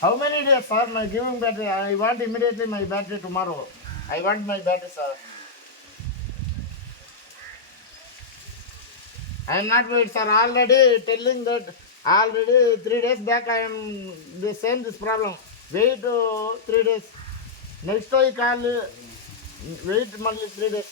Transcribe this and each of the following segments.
How many days, sir? My giving battery. I want immediately my battery tomorrow. I want my battery, sir. I am not wait, sir. Already telling that already 3 days back I am the same this problem. Wait 3 days. Next week call wait monthly 3 days.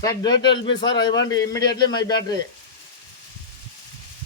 Sir, they tell me, sir, I want immediately my battery.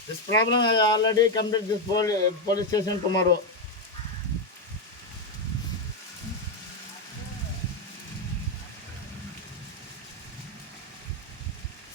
This problem I already come to this police station tomorrow.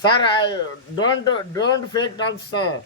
Sir, I don't fake talk, sir.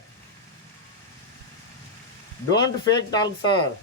Don't fake talk, sir.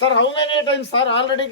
Sir, how many times, sir? Already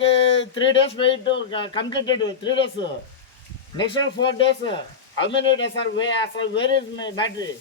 3 days wait to completed 3 days. Next one 4 days. How many days, sir? Where is my battery?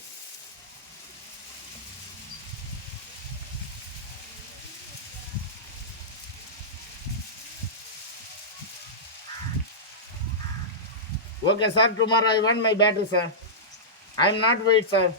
Okay, sir. Tomorrow I want my battery, sir. I am not wait, sir.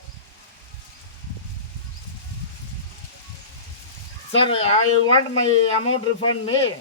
Sir, I want my amount refund me.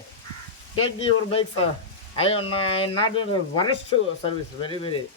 Take your bike, sir. I am not in the worst service. Very.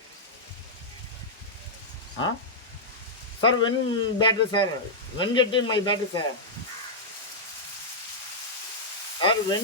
Huh? Sir, when battery, sir? When getting my battery, sir? Sir, when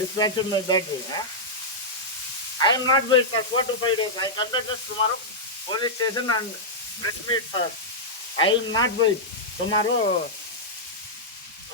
dispatching my battery? Huh? I am not wait, sir. 4 to 5 days. I complete this tomorrow. Police station and press meet, sir. I am not wait. Tomorrow.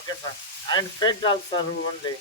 Okay, sir. And fake talk, sir, only.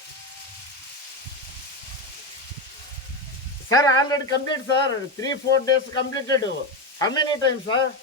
Sir, already complete, sir. 3-4 days completed. How many times, sir?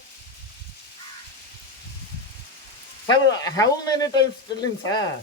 Sir, how many times telling, sir?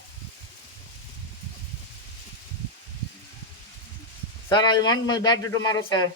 Sir, I want my battery tomorrow, sir.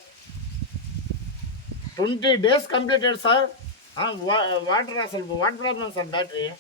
20 days completed, sir. What problem, sir, battery?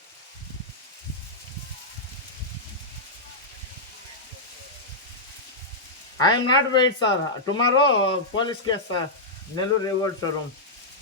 I am not wait, sir. Tomorrow, police case, sir. Nelu revolt room.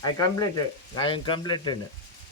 I completed. I am completed.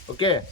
Okay.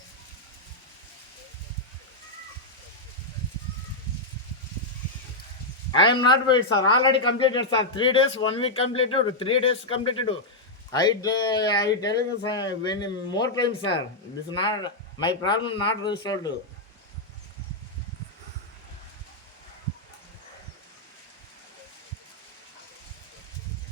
I am not wait, sir. Already completed, sir. 3 days, 1 week completed, 3 days completed. I tell you, sir, when more time, sir. This is not my problem. Not resolved.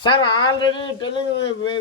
Sir, already telling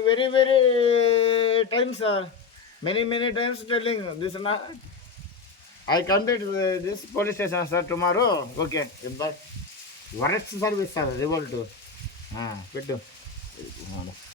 very times, sir. Many times telling this is not. I complete this police station, sir, tomorrow. Okay, bye. Worst service, sir, revolt. పెట్టు